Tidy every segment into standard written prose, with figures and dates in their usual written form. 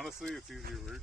Honestly, it's easier work.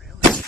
Really?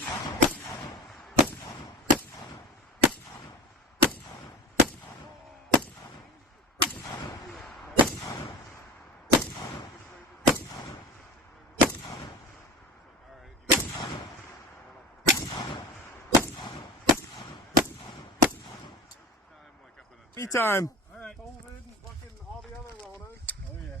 Anytime. All right. COVID and fucking all the other Ronas. Oh yeah.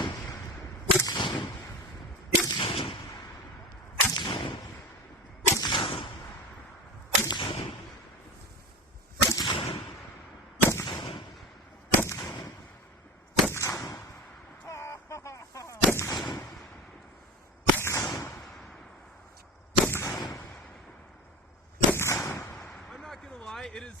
I'm not gonna lie, it is so